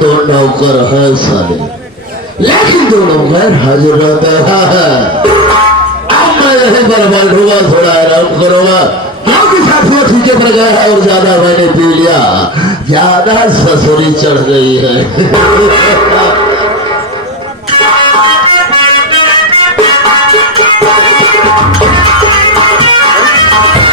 दो नौकर है साले, लेकिन दोनों गैर हाजिर रहता है। अब मैं यहीं पर बैठूंगा, थोड़ा आराम करूंगा, क्योंकि साथियों ठीके पर गया है और ज्यादा मैंने पी लिया, ज्यादा ससुरी चढ़ गई है।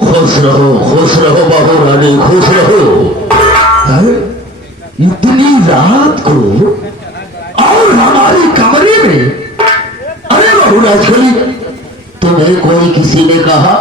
खुश रहो बहू रानी, खुश रहो। इतनी रात को और हमारे कमरे में, अरे बहू राजखली, तुम्हें कोई किसी ने कहा?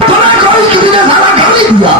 तुम्हें कोई किसी ने सारा घर नहीं दिया?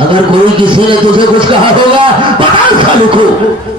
अगर कोई किसी ने तुझे कुछ कहा होगा, बता साले को।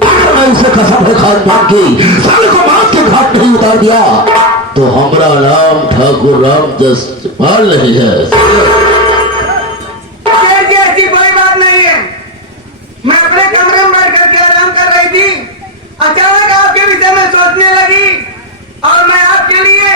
अगर मैं उसे कसम है खानदान की, साले को मौत के घाट नहीं उतार दिया तो हमारा नाम ठाकुर राम जसपाल नहीं है। ऐसी कोई बात नहीं है। मैं अपने कमरे में बैठ करके आराम कर रही थी, अचानक आपके विषय में सोचने लगी और मैं आपके लिए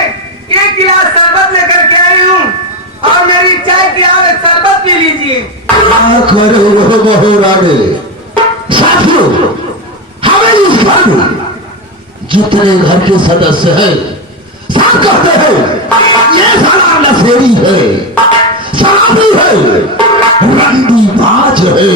एक गिलास शरबत लेकर के आई हूँ और मेरी इच्छा है कि आप शरबत पी लीजिए। साथियों, हमें इस घर में जितने घर के सदस्य हैं सब कहते हैं ये साला नशेड़ी है, शराबी है, रंडीबाज है।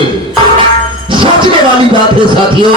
सोचने वाली बात है साथियों,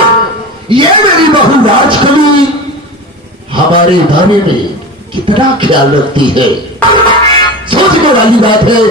ये मेरी बहू राजकली हमारे बारे में कितना ख्याल रखती है। सोचने वाली बात है,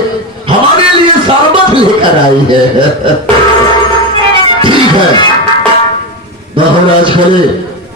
हमारे लिए शरबत लेकर आई है। ठीक है बहू राजकली,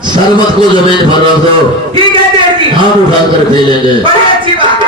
शरबत को जमीन पर रख दो। ठीक है देव जी, हम उठा कर पी लेंगे। बड़ी अच्छी बात।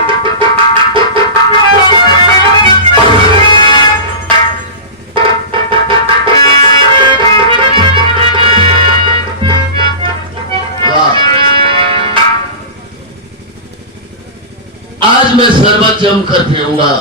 आज मैं शरबत जमकर पीऊंगा।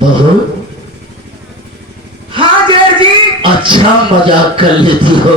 बहू, हाँ जय जी। अच्छा मजाक कर लेती हो।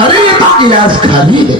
अरे ये तो गिलास खाली है,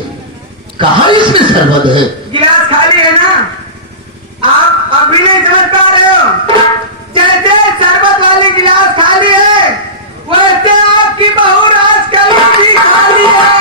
कहाँ इसमें शरबत है? गिलास खाली है ना, आप अभी नहीं समझ पा रहे हो। जैसे शरबत वाली गिलास खाली है, वैसे आपकी बहू राजकली भी खाली है।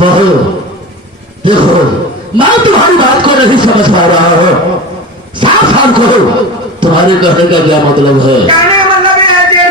बहू देखो, मैं तुम्हारी बात को नहीं समझ पा रहा हूँ। साफ साफ कहो, तुम्हारे कहने का क्या मतलब है? कहने का मतलब ये है जय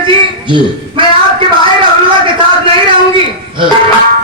जी, मैं आपके भाई रघुआ के साथ नहीं रहूंगी।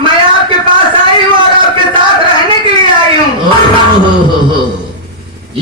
मैं आपके पास आई हूँ और आपके साथ रहने के लिए आई हूँ।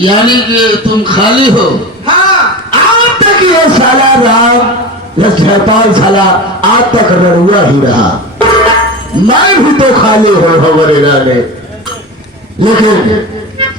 यानी कि तुम खाली हो? हाँ। आज तक ये साला राम जसपाल साला आज तक रड़ुआ ही रहा। मैं भी तो खाली हूँ हमारे राने, लेकिन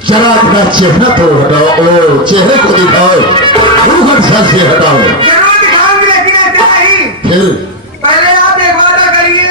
जरा अपना चेहरा तो हटाओ, चेहरे को दिखाओ, घूंघट सा से हटाओ। जरूर दिखाऊंगी, लेकिन ऐसे नहीं। फिर पहले आप एक वादा करिए,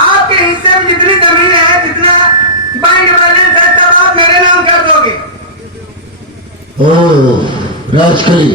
आपके हिस्से में जितनी जमीन है, जितना बैंक बैलेंस है, सब आप मेरे नाम कर दोगे। ओ राजकली,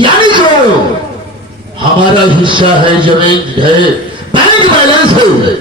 यानी जो हमारा हिस्सा है, जमीन है, बैंक बैलेंस है,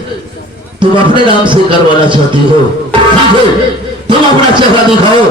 तुम अपने नाम से करवाना चाहती हो? ठीक है, तुम अपना चेहरा दिखाओ।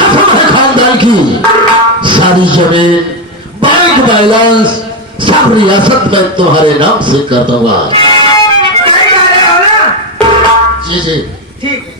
कसम है खानदान की, सारी जमीन, बैंक बैलेंस, सब रियासत में तुम्हारे नाम से कर दूंगा। सही कह रहे हो ना? जी जी। ठीक है।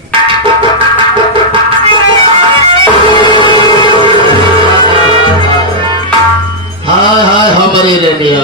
हाय हाय हमारे रेडिया,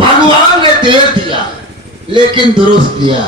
भगवान ने दे दिया लेकिन दुरुस्त दिया।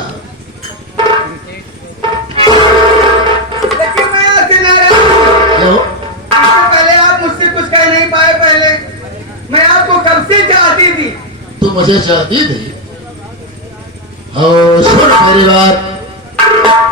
लेकिन मैं आपसे नाराज हूं। क्यों? इससे पहले आप मुझसे कुछ कह नहीं पाए। पहले मैं आपको कब से चाहती थी। तू मुझे चाहती थी? और सुन मेरी बात,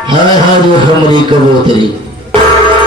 हाय हाय रे हमारी कबूतरी,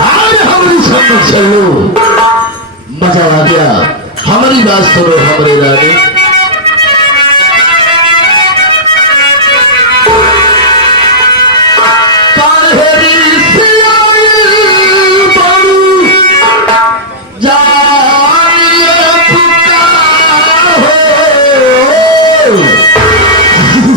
हाय हमारी समझ चलो, मजा आ गया। हमारी बात सुनो हमारी रानी,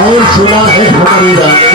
और सुना है हमारी रानी,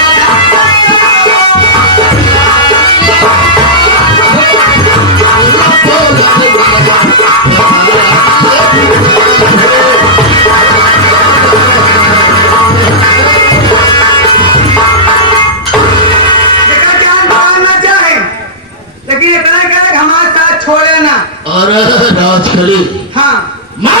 और राजकली, हाँ, मैं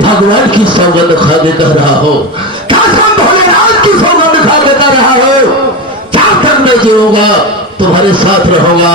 भगवान की सौगंध खा के कह रहा हो, कसम भोलेनाथ की सौगंध खा के कह रहा हो, जब तक मैं जीऊंगा तुम्हारे साथ रहूंगा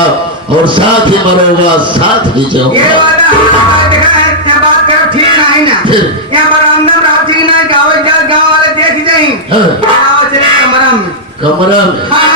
और साथ ही मरूंगा, साथ ही जाऊंगा। ये वादा हमने देखा है, ये बात कर ठीक नहीं ना। फिर यहाँ बरामदा में आप ठीक नहीं, गाँव वाले देख जाएं। हाँ। आओ चले कमरा में। कमरा में? हाँ।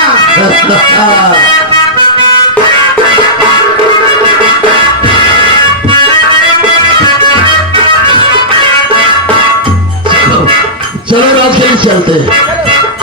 चलो राजकली चलते हैं,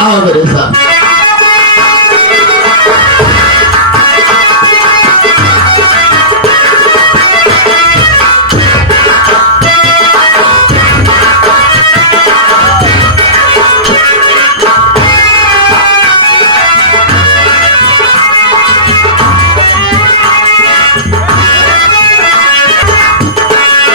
आओ मेरे साथ।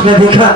स्वप्न देखा।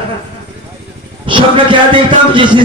स्वप्न क्या देखता हूँ, जैसे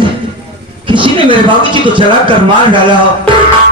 किसी ने मेरे बाबूजी को चला कर मार डाला हो।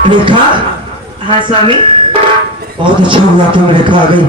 रेखा, हाँ स्वामी, बहुत अच्छा हुआ तुम रेखा आ गई।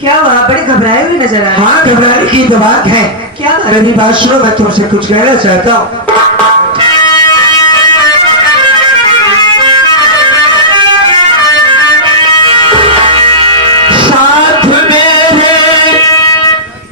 क्या हुआ? बड़े घबराए हुए नजर आ रहे हैं। हाँ, घबराने की तो बात है। क्या बात? मेरी बात सुनो, मैं तुमसे कुछ कहना चाहता हूँ। साथ मेरे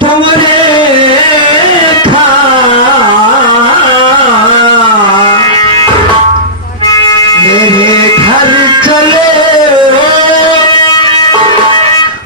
तुम रेखा, मेरे घर चले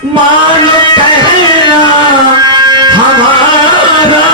मान कहना हमारा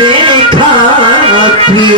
रेखा प्रिय,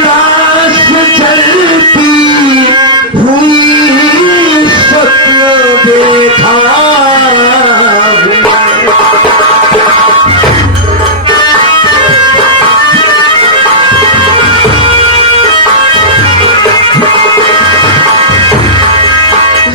लाश चलती हुई स्वप्न देखा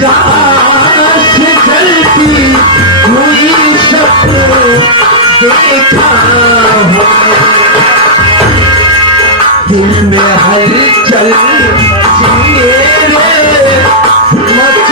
लाश चलती हुई स्वप्न देखा दिल में हलचल मच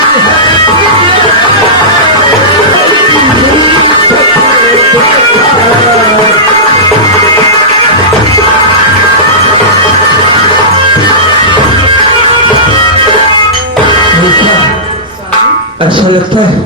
ऐसा लगता है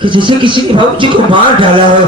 कि जैसे किसी ने बाबूजी को मार डाला हो।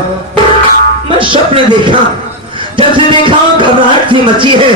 मैं स्वप्न देखा, जब से देखा हूं घबराहट सी मची है।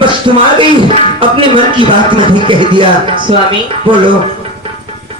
बस तुम आ गई, अपने मन की बात नहीं कह दिया। स्वामी, बोलो।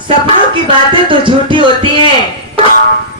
सपनों की बातें तो झूठी होती हैं,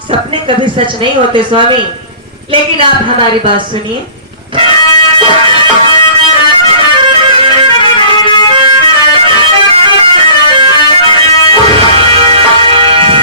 सपने कभी सच नहीं होते स्वामी। लेकिन आप हमारी बात सुनिए।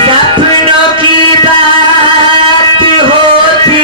सपनों की बात होती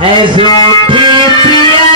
है झूठी पिया,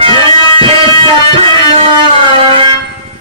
झूठे सपनों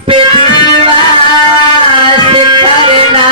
पे विश्वास करना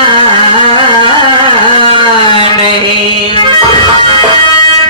नहीं।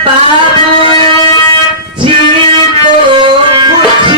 बाबू जी को कुछ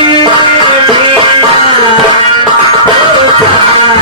देना होता है।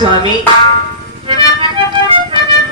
स्वामी,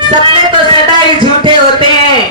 सपने तो सदा ही झूठे होते हैं,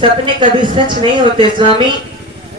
सपने कभी सच नहीं होते स्वामी।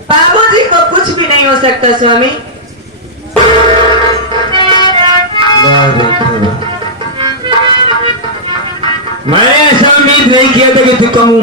बाबूजी को कुछ भी नहीं हो सकता स्वामी। मैंने ऐसा उम्मीद नहीं किया था कि तू कहूं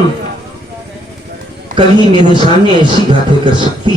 कभी मेरे सामने ऐसी बातें कर सकती।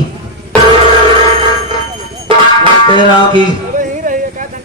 मैं कह रहा हूं कि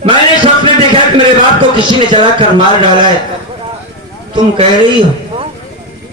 मैंने स्वप्न देखा कि मेरे बाप को किसी ने जलाकर मार डाला है। तुम कह रही हो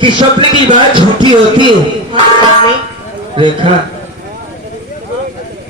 कि स्वप्न की बात झूठी होती है। रेखा,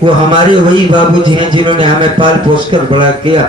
वो हमारे वही बाबूजी हैं जिन्होंने हमें पाल पोस कर बड़ा किया।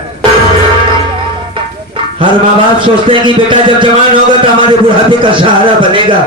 हर माँ बाप सोचते हैं कि बेटा जब जवान होगा तो हमारे बुढ़ापे का सहारा बनेगा,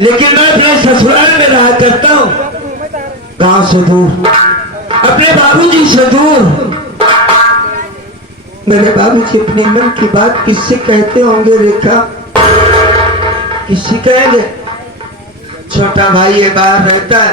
लेकिन मैं अपने ससुराल में रहा करता हूँ, गांव से दूर, अपने बाबूजी से दूर। मेरे बाबूजी अपने मन की बात किससे कहते होंगे रेखा? किससे कहेंगे? छोटा भाई ये बाहर रहता है,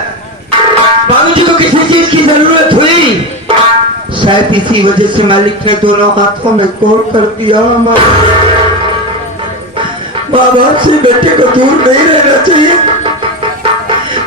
बाबूजी को किसी चीज की जरूरत हुई, शायद इसी वजह से मालिक ने दोनों हाथों में कोर कर दिया। माँ बाप से बेटे को दूर नहीं रहना चाहिए।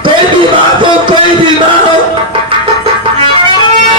कोई भी बाप हो, कोई भी माँ हो,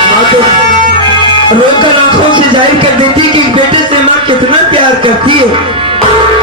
माँ तो रोकर आंखों से जाहिर कर देती कि बेटे से माँ कितना प्यार करती है,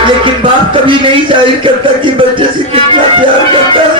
लेकिन बाप कभी नहीं जाहिर करता कि बच्चे से कितना प्यार करता है।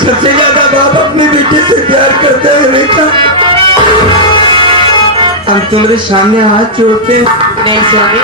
सबसे ज्यादा बाप अपने बेटे से प्यार करते हैं रेखा। हम तुम्हारे सामने हाथ जोड़ते हैं। नहीं स्वामी,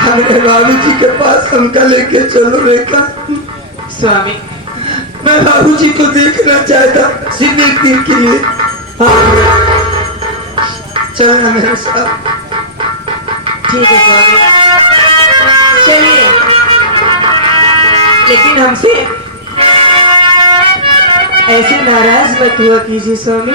हमारे बाबूजी के पास हमका लेके चलो रेखा। स्वामी मैं बाबूजी को देखना चाहता सिर्फ एक दिन के लिए। चलना मेरे साथ। ठीक है स्वामी, चलिए, लेकिन हमसे ऐसे नाराज मत हुआ कीजिए स्वामी।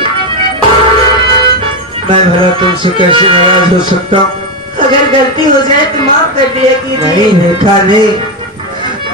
मैं भला तुमसे कैसे नाराज हो सकता हूँ? अगर गलती हो जाए तो माफ कर दिया कीजिए। नहीं रेखा नहीं,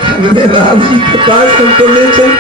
हमें बाबूजी के पास हमको ले चल,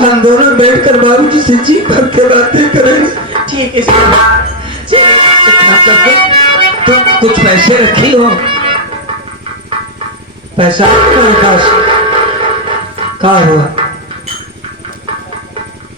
हम दोनों बैठकर बाबूजी से जी भर के बातें करेंगे। ठीक है स्वामी, चलिए। इतना कर दो, तुम कुछ पैसे रखी हो? पैसा है तुम्हारे पास? कहाँ हुआ?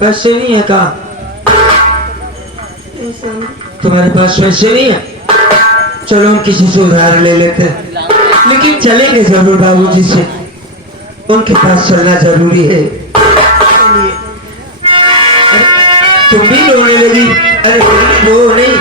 पैसे नहीं है कहाँ? नहीं स्वामी, तुम्हारे पास पैसे नहीं है? चलो हम किसी से उधार ले लेते हैं, लेकिन चलेंगे जरूर बाबूजी से, उनके पास चलना जरूरी है। चलिए। तुम भी रोने लगी? अरे रो नहीं,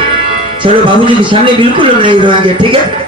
चलो बाबूजी के सामने बिल्कुल हम नहीं रोएंगे, ठीक है?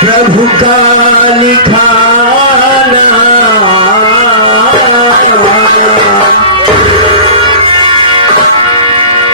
प्रभु का लिखाना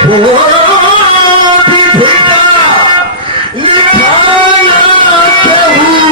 हो, विधि का लिखाना कहूँ,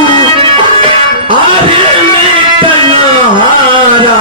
आरे में तन्हारा।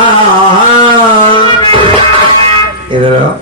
इधर आओ।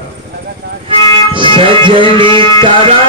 सजनी करा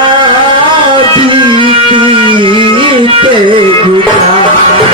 दीती पे गुजारा,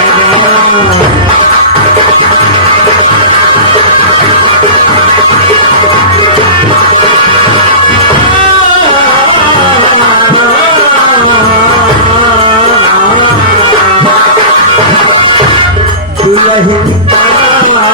दुल्हन करा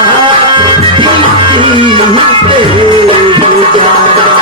दीती पे गुजारा।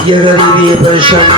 ये गरीबी ये परेशानी,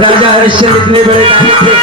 राजा हरिश्चंद्र इतने बड़े दानी थे,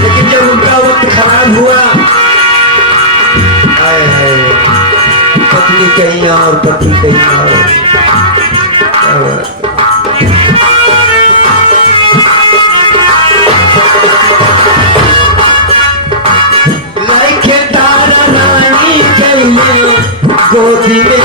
लेकिन जब उनका वक्त खराब हुआ, हाय हाय, पत्नी कहीं और पति कहीं और। लाइके तारा रानी कहीं गोदी में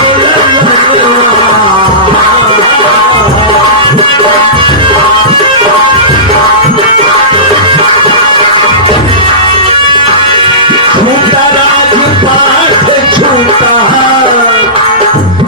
छूटा राजपाट, छूटा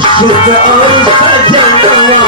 सुख और सजनवा,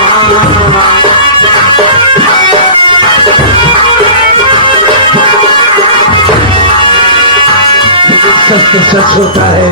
सच तो सच होता है,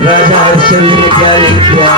राजा हरिश्चंद्र ने क्या नहीं किया।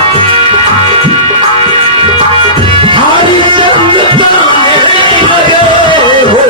हरिश्चंद्र ताने लगे हो,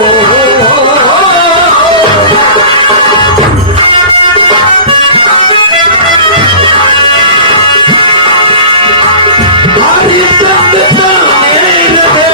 हरिश्चंद्र ताने लगे,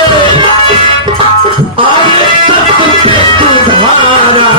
आगे सत्य सुधारा,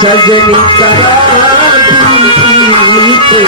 सजनी करा दी पे